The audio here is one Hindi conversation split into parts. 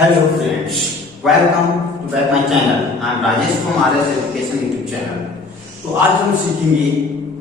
Hello friends, welcome to back my channel. I am Rajesh from RS education YouTube channel. तो आज हम सीखेंगे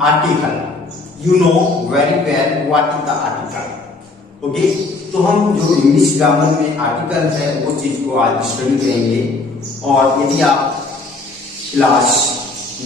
article. You know very well what is the article. Okay, तो हम जो इंग्लिश ग्रामर में आर्टिकल है वो चीज को आज स्टडी करेंगे। और यदि आप क्लास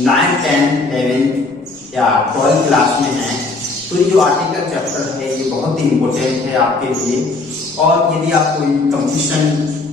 9, 10, 11 या 12 क्लास में हैं तो ये जो आर्टिकल चैप्टर है ये बहुत ही इम्पोर्टेंट है आपके लिए। और यदि आप कोई कंपटीशन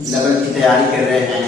लेवल की तैयारी कर रहे हैं,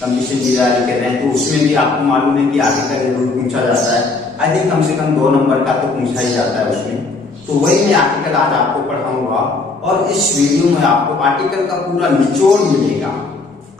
कंपटीशन की तैयारी कर रहे हैं, तो उसमें भी आपको मालूम है कि आर्टिकल जरूर पूछा जाता है। आई थिंक कम से कम 2 नंबर का तो पूछा ही जाता है उसमें। तो वही मैं आर्टिकल आज आपको पढ़ाऊंगा और इस वीडियो में आपको आर्टिकल का पूरा निचोड़ मिलेगा।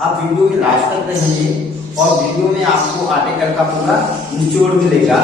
आप वीडियो में लास्ट तक रहेंगे और वीडियो में आपको आर्टिकल का पूरा निचोड़ मिलेगा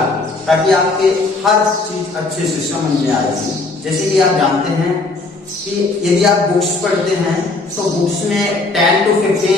ताकि आपके हर चीज अच्छे से समझ में आएगी। जैसे कि आप जानते हैं कि यदि आप बुक्स पढ़ते हैं तो बुक्स में 10 to 15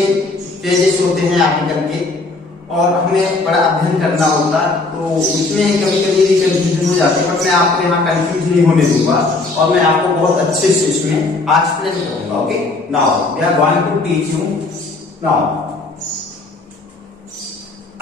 पेजेस होते हैं आर्टिकल के, और हमें बड़ा अध्ययन करना होता है। तो उसमें कभी कभी भी कंफ्यूजन हो जाती है, बट मैं आपको यहाँ कंफ्यूज नहीं होने दूंगा और मैं आपको बहुत अच्छे से इसमें एक्सप्लेन करूंगा। Okay, now we are going to teach you now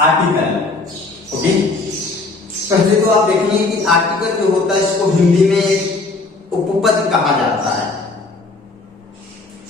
article. Okay, पहले तो आप देखेंगे कि आर्टिकल जो होता है इसको हिंदी में उपपद कहा जाता है।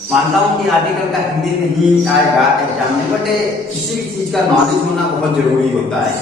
मानता हूं कि आर्टिकल का हिंदी में ही आएगा एग्जाम में, बट किसी भी चीज का नॉलेज होना बहुत जरूरी होता है।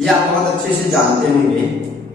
ये आप बहुत अच्छे से जानते होंगे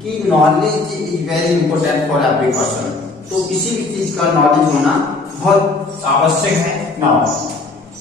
कि knowledge is very important for every person. तो किसी भी चीज का नॉलेज होना बहुत आवश्यक है। नाउ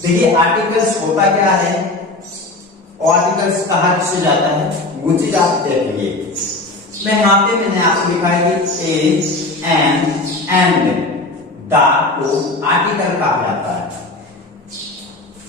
देखिए, आर्टिकल्स होता क्या है और आर्टिकल्स कहा किसे जाता है वो चीज आप देखेंगे। मैं यहाँ पे मैंने आपको लिखा है कि ए एंड द को आर्टिकल कहा जाता है।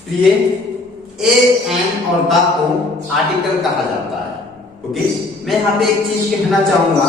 प्रिय, ए एन और द को आर्टिकल कहा जाता है। ओके, मैं यहाँ पे एक चीज कहना चाहूंगा,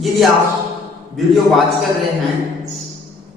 यदि आप वीडियो वॉच कर रहे हैं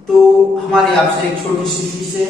तो हमारी आपसे एक छोटी सी फीस है।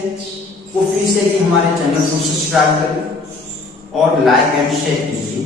वो फीस है कि हमारे चैनल को सब्सक्राइब करें और लाइक एंड शेयर कीजिए।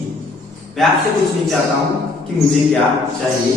मैं आपसे कुछ नहीं चाहता हूं कि मुझे क्या चाहिए,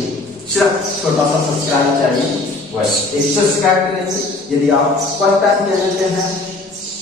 सिर्फ छोटा सा सब्सक्राइब चाहिए, बस एक सब्सक्राइब करेंगे। यदि आप फर्स्ट टाइम चैनल पे हैं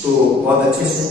तो बहुत अच्छे से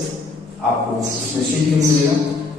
आपको उसमें सीखने मिलेगा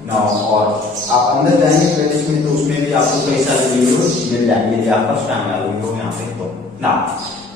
ना। और आप अंदर जाएंगे प्लेलिस्ट में तो उसमें भी आपको कई सारे वीडियो मिल जाएंगे यदि आप फर्स्ट टाइम आए वीडियो यहाँ पे। तो ना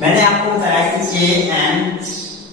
मैंने आपको बताया कि ए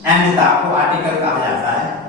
एंड को आर्टिकल कहा जाता है।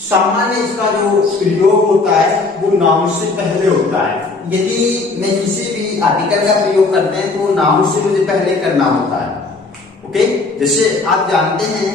सामान्य इसका जो प्रयोग होता है वो नाउन से पहले होता है। यदि मैं किसी भी आर्टिकल का प्रयोग करते हैं तो नाउन से मुझे पहले करना होता है। ओके, जैसे आप जानते हैं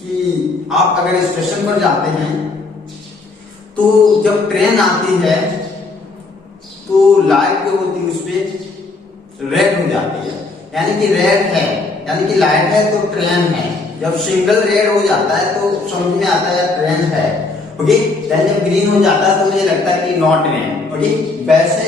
कि आप अगर स्टेशन पर जाते हैं तो जब ट्रेन आती है तो लाइट जो होती है उसपे रेड हो जाती है, यानी कि रेड है, यानी कि लाइट है तो ट्रेन है। जब सिंगल रेड हो जाता है तो समझ में आता है ट्रेन है। ओके, जब ग्रीन हो जाता है तो मुझे लगता है कि नॉट ट्रेन। ओके, वैसे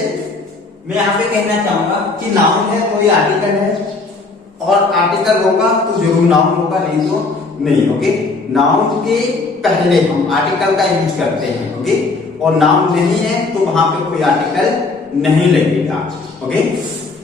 मैं यहाँ पे कहना चाहूंगा कि नाउन है तो ये आर्टिकल है, और आर्टिकल होगा तो जरूर नाउन होगा, नहीं तो नहीं। ओके, नाउन के पहले हम आर्टिकल का यूज करते हैं। ओके, और नाउन नहीं है तो वहां पे कोई आर्टिकल नहीं लगेगा। ओके,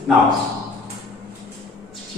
नाउ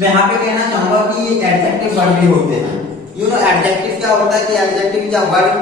मैं यहाँ पे कहना चाहूंगा कि एडजेक्टिव वर्ड भी होते हैं। यू नो एडजेक्टिव क्या होता है कि एडजेक्टिव या word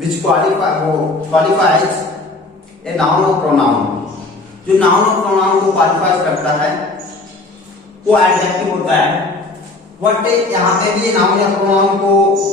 which qualifies a noun और प्रोनाउन। जो नाउन और प्रोनाउन को क्वालिफाई करता है वो एडजेक्टिव होता है। बट यहाँ पे भी नाउन या प्रोनाउन को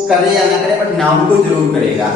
करे या ना करे, बट नाउन को जरूर करेगा।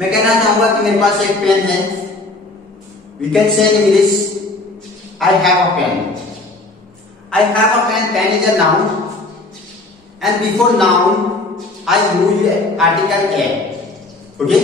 मैं कहना चाहूंगा कि मेरे पास एक पेन है। We can say in English I have a pen. I have a pen. Pen is a noun, and before noun I use article a. Okay?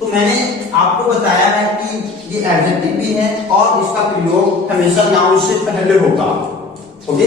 तो मैंने आपको बताया है कि ये एडजेक्टिव भी है और इसका प्रयोग हमेशा नाउन से पहले होगा। ओके,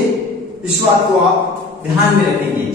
इस बात को आप ध्यान में रखेंगे।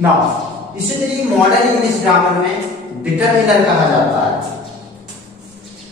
नाउ इसी तरीके मॉडर्न इंग्लिश ग्रामर में डिटरमिनर कहा जाता है।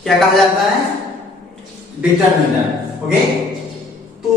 क्या कहा जाता है? डिटरमिनर। ओके, तो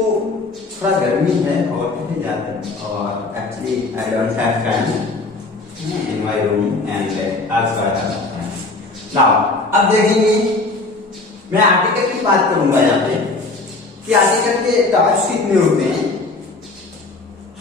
थोड़ा गर्मी है और कहीं जाते हैं, और actually I don't have fan in my room and आज नाउ अब देखेंगे, मैं आर्टिकल की बात करूंगा यहाँ पे कि आर्टिकल के टाइप्स कितने होते हैं।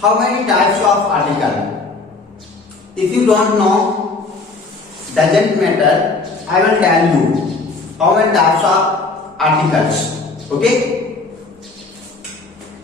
How many types of article? If you don't know, doesn't matter. I will tell you how many types of articles. Okay?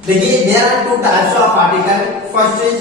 देखिए, there are two types of article. First is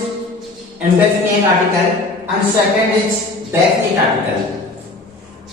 indefinite article and second is definite article.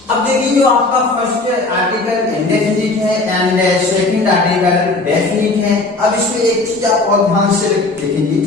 अब देखिए, जो आपका फर्स्ट आर्टिकल इंडेफिनिट है एंड सेकंड आर्टिकल डेफिनिट है। अब इसमें एक चीज आप और ध्यान से देखेंगे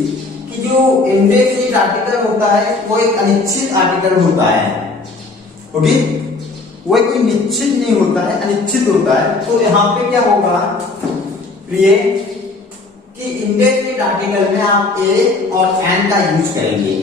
कि जो इंडेफिनिट आर्टिकल होता है वो एक अनिश्चित आर्टिकल होता है। ओके, वो कोई निश्चित नहीं होता है, अनिश्चित होता है। तो यहाँ पे क्या होगा प्रिय कि इंडेफिनिट आर्टिकल में आप ए और एन का यूज करेंगे।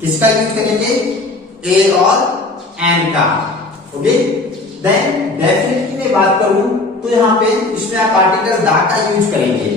किसका यूज करेंगे? ए और एन का। ओके, देन डेफिनेटली में बात करूं तो यहाँ पे इसमें आप आर्टिकल दा का यूज करेंगे।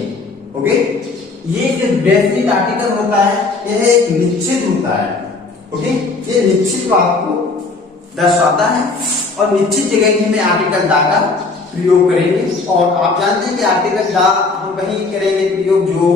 ओके, ये जो डेफिनेट आर्टिकल होता है यह एक निश्चित होता है। ओके, ये निश्चित बात को दर्शाता है और निश्चित जगह ही में आर्टिकल दा का प्रयोग करेंगे। और आप जानते हैं कि आर्टिकल दा हम वही करेंगे प्रयोग जो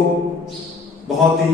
बहुत ही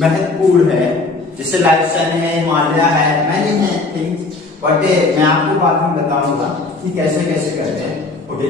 महत्वपूर्ण है, जैसे लाइक सन है, हिमालय है, मैनी है थिंग्स। बट मैं आपको बाद में बताऊंगा कि कैसे कैसे करते हैं। ओके,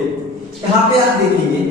यहाँ पे आप देखेंगे,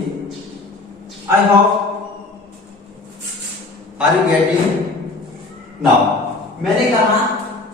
I hope are you getting now. मैंने कहा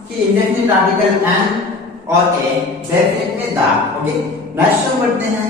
कि इंडेफिनिट आर्टिकल एन और ए, डेफिनेट में दा। ओके, नेक्स्ट हम बढ़ते हैं।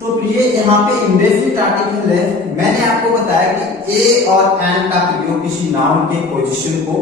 तो प्रिय यहाँ पे इंडेफिनिट आर्टिकल है, मैंने आपको बताया कि ए और एन का प्रयोग किसी नाउन के पोजीशन को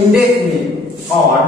इंडेफिनिट और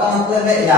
का मतलब है या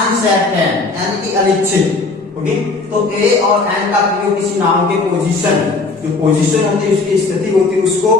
अनसर्टेन यानी कि अनिश्चित। ओके, तो ए और एन का प्रयोग किसी नाउन के पोजीशन, जो पोजीशन होती है उसकी स्थिति होती है उसको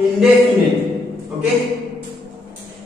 इंडेफिनिट, ओके,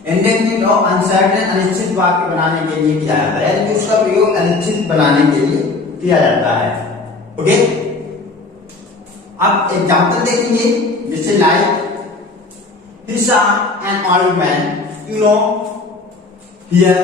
इंडेफिनिट और अनसर्टेन अनिश्चित वाक्य बनाने के लिए किया जाता है, यानी कि उसका प्रयोग अनिश्चित बनाने के लिए किया जाता है। ओके, अब एग्जांपल देखेंगे, जैसे like he saw an old man, you know, here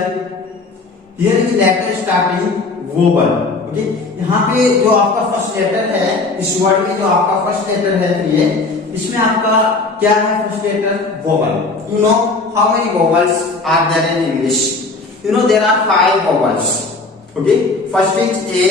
is letter starting vowel. Okay, यहाँ पे जो आपका फर्स्ट लेटर है, इस वर्ड में जो आपका फर्स्ट लेटर है ये, इसमें आपका क्या है first letter? Vowel. You know how many vowels are there in English? You know there are 5 vowels. Okay, first is A,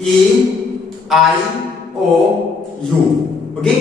E, I, O, U. Okay,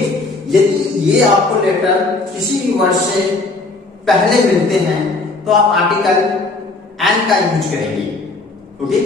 यदि ये आपको लेटर किसी भी वर्ड से पहले मिलते हैं तो आप आर्टिकल एन का यूज करेंगे। ओके,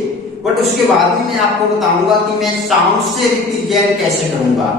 बट उसके बाद भी मैं आपको बताऊंगा कि मैं साउंड से रिप्रेजेंट कैसे करूंगा।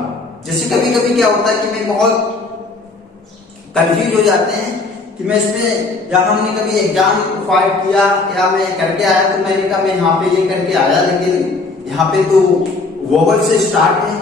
जैसे कभी कभी क्या होता है कि मैं बहुत कंफ्यूज हो जाते हैं कि मैं इसमें, या हमने कभी एग्जाम फाइट किया या मैं करके आया तो मैंने कहा मैं यहाँ पे ये करके आया, लेकिन यहाँ पे तो वोवल से स्टार्ट है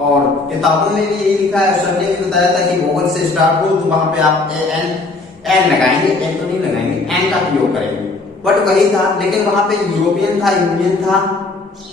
और किताबों में भी यही लिखा है, सर ने भी बताया था कि वोवल से स्टार्ट हो तो वहां पे आप एन लगाएंगे, एन तो नहीं लगाएंगे, एन का प्रयोग करेंगे। बट वही था, लेकिन वहां पे यूरोपियन था, यूनियन था,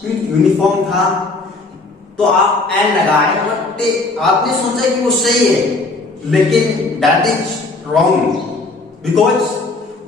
यूनिफॉर्म था, तो आप एन लगाए। बट आपने सोचा कि वो सही है, लेकिन दैट इज रॉन्ग, बिकॉज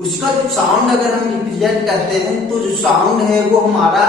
उसका जो साउंड अगर हम रिप्रेजेंट करते हैं तो जो साउंड है वो हमारा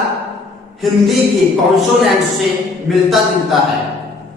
हिंदी के कॉन्सोनेंट से मिलता जुलता है।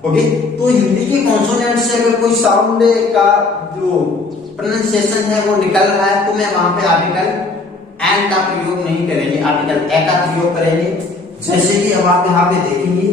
ओके, तो हिंदी के कॉन्सोनेंट से अगर कोई साउंड का जो प्रोनाउंसिएशन है वो निकल रहा है तो मैं वहां पे आर्टिकल एन का प्रयोग नहीं करेंगे, आर्टिकल ए का प्रयोग करेंगे। जैसे कि अब आप यहाँ पे देखेंगे,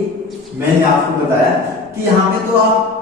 मैंने आपको बताया कि यहाँ पे तो आप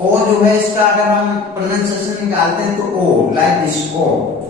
ओ जो है इसका अगर हम प्रोनाउंसिएशन निकालते हैं तो ओ, लाइक दिस ओ।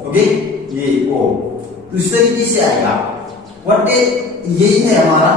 ओके, ये ओ तो इस तरीके से आएगा। व्हाट यही है हमारा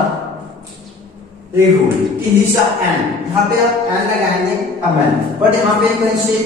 एक रूल कि दिशा एन, यहाँ पे आप एन लगाएंगे अमन, बट यहाँ पे कैसे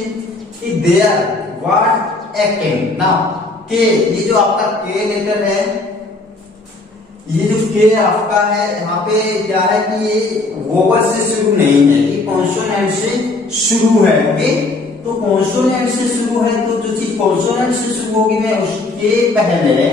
कि देयर व्हाट एक्टिंग नाउ के, ये जो आपका के लेटर है, ये जो के आपका है यहाँ पे क्या है कि ये वोवल से शुरू नहीं है, ये कॉन्सोनेंट से शुरू है। ओके, तो कॉन्सोनेंट से शुरू है तो जो चीज कॉन्सोनेंट से शुरू होगी मैं उसके पहले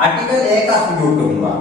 आर्टिकल ए का प्रयोग करूंगा।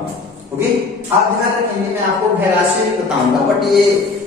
ओके, आप ध्यान रखेंगे, मैं आपको गहरा से बताऊंगा, बट ये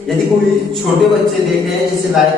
यदि कोई छोटे बच्चे देख रहे हैं जैसे like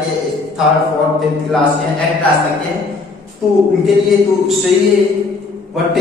3rd 4th 5th class के 8th क्लास तक के, तो उनके लिए तो सही है। बट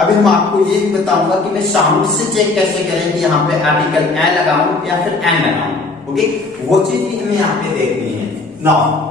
अभी हम आपको ये भी बताऊंगा कि मैं साउंड से चेक कैसे करें कि यहाँ पे आर्टिकल ए लगाऊं या फिर एन लगाऊं। ओके, वो चीज भी हमें यहाँ पे देखनी है। नाउ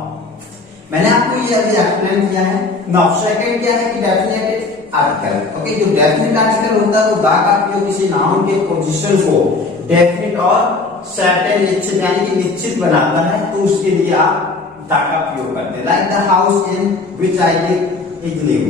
मैंने आपको ये अभी एक्सप्लेन किया है। नाउ सेकंड क्या है कि डेफिनेट आर्टिकल। ओके, जो डेफिनेट आर्टिकल होता है वो दा का उपयोग किसी नाउन के पोजीशन को डेफिनेट और सर्टेन निश्चित यानी कि निश्चित बनाता है, तो उसके लिए आप दा का उपयोग करते हैं। Like the house in which I live is new,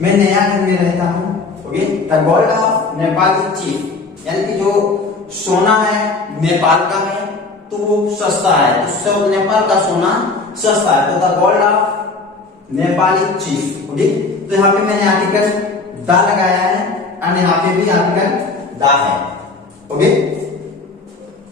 मैं नया घर में रहता हूँ। Okay, the gold of Nepal is cheap, यानी कि जो सोना है नेपाल का है तो वो सस्ता है, तो नेपाल का सोना सस्ता है, तो the gold of Nepal is cheap. Okay, तो यहाँ पे मैंने आर्टिकल दा लगाया है और यहाँ पे भी आर्टिकल दा है। ओके,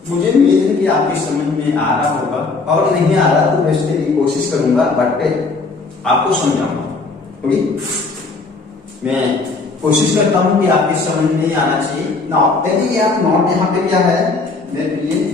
मुझे उम्मीद है कि आपकी समझ में आ रहा होगा, और नहीं आ रहा तो मैं इसके लिए कोशिश करूंगा बट आपको समझाऊंगा। ओके, मैं कोशिश करता हूं कि आपकी समझ में आना चाहिए। नाउ देखिए आप नोट यहाँ पे क्या है मेरे लिए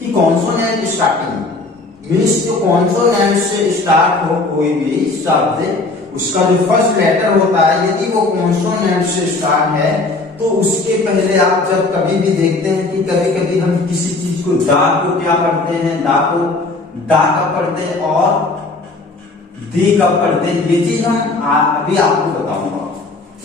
कि कॉन्सोनेंट स्टार्टिंग मींस जो कॉन्सोनेंट से स्टार्ट हो कोई भी शब्द, उसका जो फर्स्ट लेटर होता है यदि वो कॉन्सोनेंट से स्टार्ट है तो उसके पहले आप जब कभी भी देखते हैं कि कभी कभी हम किसी चीज को दा को क्या पढ़ते हैं, दा को दा कब पढ़ते हैं और दी कब पढ़ते हैं, ये चीज हम अभी आपको बताऊंगा।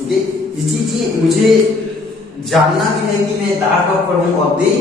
ओके, इसी चीज मुझे जानना भी है कि मैं दा कब पढ़ूं और दी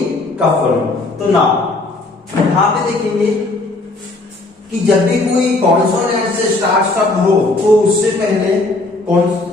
कब पढ़ूं। तो ना यहाँ पे देखेंगे कि जब भी कोई कॉन्सोनेंट से स्टार्ट शब्द हो तो उससे पहले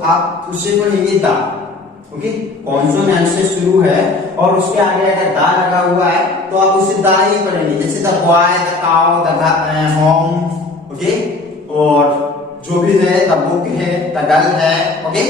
आप उससे पढ़ेंगे दा। ओके, कॉन्सोनेंट से शुरू है और उसके आगे अगर दा लगा हुआ है तो आप उसे दा ही पढ़ेंगे, जैसे the boy, the cow, the home. Okay, और जो भी है द बुक है, द गर्ल है। ओके,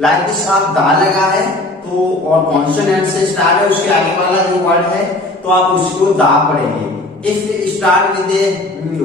लाइक दिस आप दा लगा है तो और कॉन्सोनेंट से स्टार्ट है, उसके आगे वाला जो वर्ड है तो आप उसको दा पढ़ेंगे। If start with a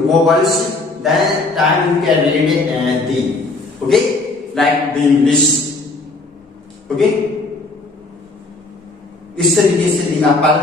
vowels then time you can read the. Okay, like the English. Okay, इस तरीके से दी एप्पल।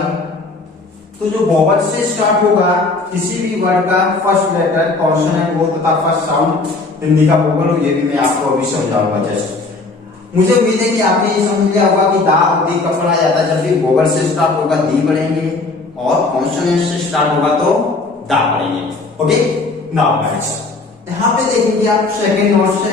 तो जो वोवेल से स्टार्ट होगा किसी भी वर्ड का फर्स्ट लेटर कॉन्सोनेंट हो तथा फर्स्ट साउंड हिंदी का वोवेल हो, ये भी मैं आपको अभी समझाऊंगा। जस्ट मुझे उम्मीद है कि आपने ये समझ लिया होगा कि दा और दी कब पढ़ा जाता है। जब भी वोवेल से स्टार्ट होगा दी पढ़ेंगे और कॉन्सोनेंट से स्टार्ट होगा तो दा पढ़ेंगे। ओके, नाउ गाइस यहाँ पे देखेंगे आप सेकंड नोट से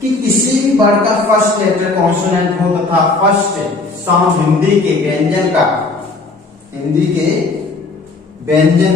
कि किसी भी वर्ड का फर्स्ट लेटर कॉन्सोनेंट हो तथा फर्स्ट साउंड हिंदी के व्यंजन का हिंदी के व्यंजन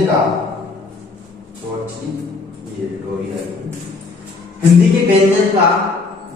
का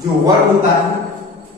जो वर्ड होता है,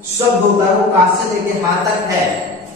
शब्द होता है, वो का से लेके हा तक है,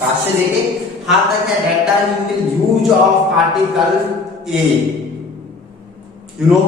का से लेके हा तक है। That time you will use of article A, you know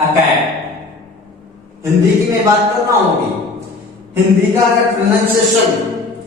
अकैड। हिंदी की मैं बात कर रहा हूं अभी। हिंदी का अगर प्रोनाउंसिएशन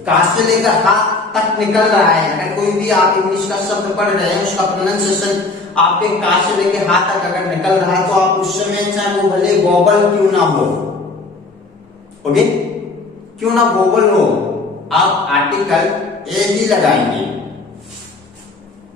का से लेकर हा तक निकल रहा है, अगर कोई भी आप इंग्लिश का शब्द पढ़ रहे हैं उसका प्रोनाउंसिएशन आपके का से लेकर हा तक अगर निकल रहा है तो आप उस समय चाहे वो भले वोवेल क्यों ना हो, ओके, क्यों ना वोवेल हो, आप आर्टिकल ए ही लगाएंगे।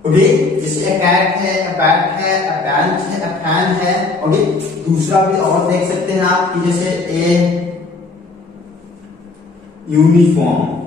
ओके, जैसे a cat है, a bat है, a bench है, a fan है। ओके, दूसरा भी और देख सकते हैं आप कि जैसे a यूनिफॉर्म।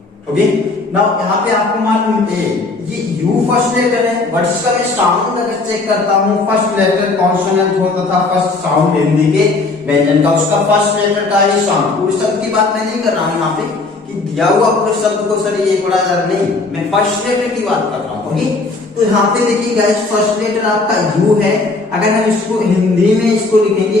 ओके, नाउ यहाँ पे आपको मालूम है ये यू फर्स्ट लेटर है, बट इसका मैं साउंड अगर चेक करता हूँ फर्स्ट लेटर कॉन्सोनेंट हो तथा फर्स्ट साउंड हिंदी के व्यंजन का, उसका फर्स्ट लेटर का ये साउंड। पूरे शब्द की बात मैं नहीं कर रहा हूँ यहाँ पे कि दिया हुआ पूरे शब्द को सर ये पढ़ा जा, नहीं, मैं फर्स्ट लेटर की बात कर रहा हूँ। ओके, तो यहाँ पे देखिए गाइस फर्स्ट लेटर आपका यू है। अगर हम इसको हिंदी में इसको लिखेंगे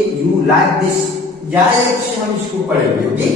यू लाइक दिस, या एक से हम इसको पढ़ेंगे। ओके,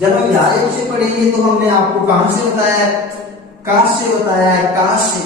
जब हम या एक से पढ़ेंगे तो हमने आपको कहां से बताया, का से बताया है, का से।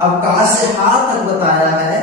अब का से हा तक बताया है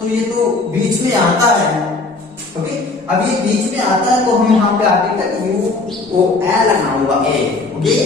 तो ये तो बीच में आता है। ओके, अब ये बीच में आता है तो हम यहाँ पे आर्टिकल यू को ए लगाऊंगा, ए। ओके,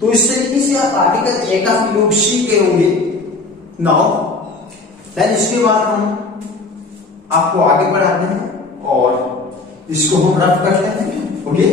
तो इस तरीके से आप आर्टिकल ए का प्रयोग सीखे होंगे। नाउ देन इसके बाद हम आपको आगे बढ़ाते हैं और इसको हम रफ करते हैं। ओके,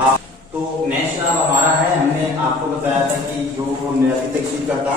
आप तो नेक्स्ट अब हमारा है, हमने आपको बताया था कि जो हमने अभी तक सीखा था,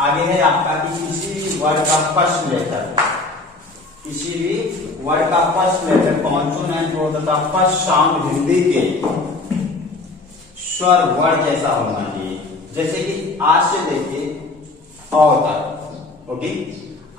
आगे है आपका कि किसी भी वर्ड का फर्स्ट लेटर, किसी भी वर्ड का फर्स्ट लेटर कॉन्सोनेंट हो तथा फर्स्ट साउंड हिंदी के स्वर वर्ड जैसा होना चाहिए। जैसे कि आ से लेके औ तक, ओके,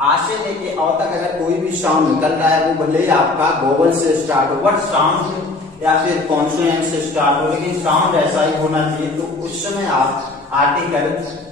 आ से लेके औ तक अगर कोई भी साउंड निकल रहा है, वो भले ही आपका वोवल से स्टार्ट हो, बट साउंड या फिर कॉन्सोनेंट से स्टार्ट हो, लेकिन साउंड ऐसा ही होना चाहिए। तो उस समय आप आर्टिकल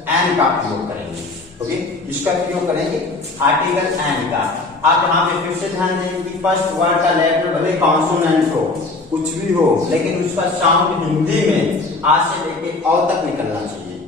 एन का प्रयोग करेंगे। ओके, इसका प्रयोग करेंगे आर्टिकल एन का। आप यहाँ पे फिर से ध्यान देंगे कि फर्स्ट वर्ड का लेटर भले कॉन्सोनेंट हो, कुछ भी हो, लेकिन उसका साउंड हिंदी में आ से लेके औ तक निकलना चाहिए।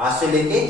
आ से लेके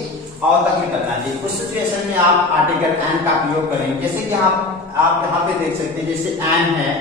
औ तक निकलना चाहिए। उस सिचुएशन में आप आर्टिकल एन का प्रयोग करेंगे। जैसे कि आप यहाँ पे देख सकते हैं, जैसे एन है,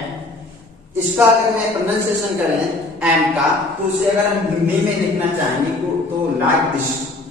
इसका अगर मैं प्रोनाउंसिएशन करें एन का, तो उसे अगर हम हिंदी में लिखना चाहेंगे तो लाइक दिस,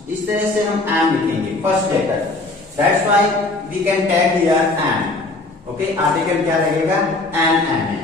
इस तरह से हम एन लिखेंगे first letter. That's why we can tag here an. Okay, article क्या लगेगा, एन है।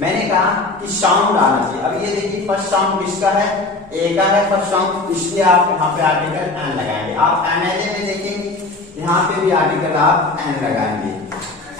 मैंने कहा कि साउंड आना चाहिए। अब ये देखिए फर्स्ट साउंड किसका है, ए का है फर्स्ट साउंड, इसलिए आप यहाँ पे आर्टिकल एन लगाएंगे। आप एमएलए में देखेंगे, यहाँ पे भी आर्टिकल आप एन लगाएंगे।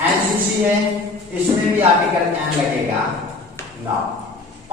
एनसीसी है, इसमें भी आर्टिकल एन लगेगा। नाउ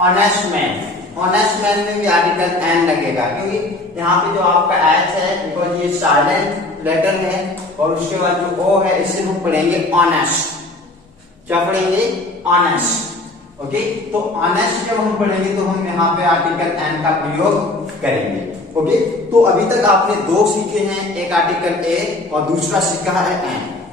ऑनेस्ट मैन में भी आर्टिकल एन लगेगा, क्योंकि यहाँ पे जो आपका एच है, बिकॉज ये साइलेंट लेटर है, और उसके बाद जो ओ है, इसे हम पढ़ेंगे ऑनेस्ट। क्या पढ़ेंगे, ऑनेस्ट। ओके, तो ऑनेस्ट जब हम पढ़ेंगे तो हम यहाँ पे आर्टिकल एन का प्रयोग करेंगे। ओके, तो अभी तक आपने दो सीखे हैं, एक आर्टिकल ए और दूसरा सीखा है एन।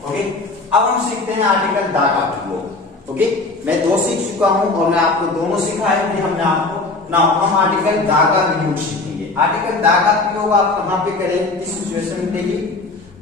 ओके, अब हम सीखते हैं आर्टिकल दा का प्रयोग। ओके, मैं दो सीख चुका हूं और मैं आपको दोनों सिखाए थे हमने आपको। नाउ हम आर्टिकल दा का प्रयोग सीखेंगे। आर्टिकल दा का प्रयोग आप कहाँ पे करेंगे, किस सिचुएशन में देखिए।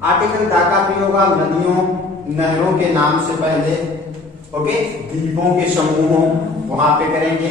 आर्टिकल दा का प्रयोग आप नदियों, नहरों के नाम से पहले, ओके, द्वीपों के समूहों वहां पे करेंगे,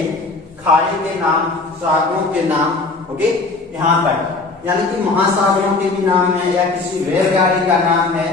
खाड़ी के नाम, सागरों के नाम, ओके, यहाँ तक, यानी कि महासागरों के भी नाम है या किसी रेलगाड़ी का नाम है,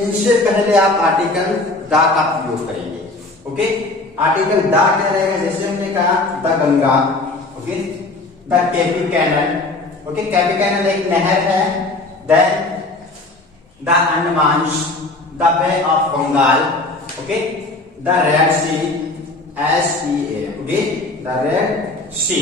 इनसे पहले आप आर्टिकल दा का प्रयोग करेंगे। ओके, आर्टिकल दा क्या रहेगा, जैसे हमने कहा the Ganga, okay, the Kapi canal, okay, Kapi canal एक नहर है। Then the Andaman, the Bay of Bengal, okay, the Red Sea, SEA, okay, the Red Sea,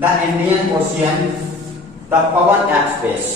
the Indian Ocean, the Pawan Express.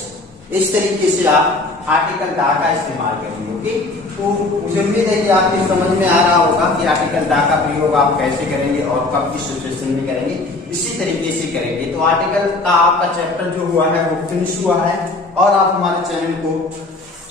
इस तरीके से आप आर्टिकल दा का इस्तेमाल करेंगे। ओके, तो मुझे उम्मीद है कि आपकी समझ में आ रहा होगा कि आर्टिकल दा का प्रयोग आप कैसे करेंगे और कब किस सिचुएशन में करेंगे, इसी तरीके से करेंगे। तो आर्टिकल का आपका चैप्टर जो हुआ है वो फिनिश हुआ है, और आप हमारे चैनल को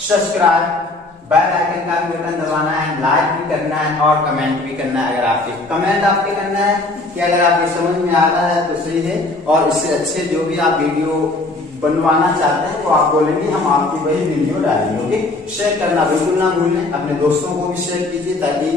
सब्सक्राइब, बेल आइकन का बटन दबाना है, लाइक भी करना है और कमेंट भी करना है। अगर आपके कमेंट आपके करना है कि अगर आपके समझ में आ रहा है तो सही है, और इससे अच्छे जो भी आप वीडियो बनवाना चाहते हैं वो आप बोलेंगे, हम आपकी वही वीडियो डालेंगे। ओके, शेयर करना बिल्कुल ना भूलें, अपने दोस्तों को भी शेयर कीजिए ताकि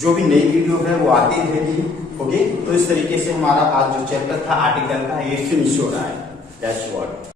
जो भी नई वीडियो है वो आती रहेगी। ओके, तो इस तरीके से हमारा आज जो चैप्टर था आर्टिकल का, ये फिनिश हो रहा है। That's what.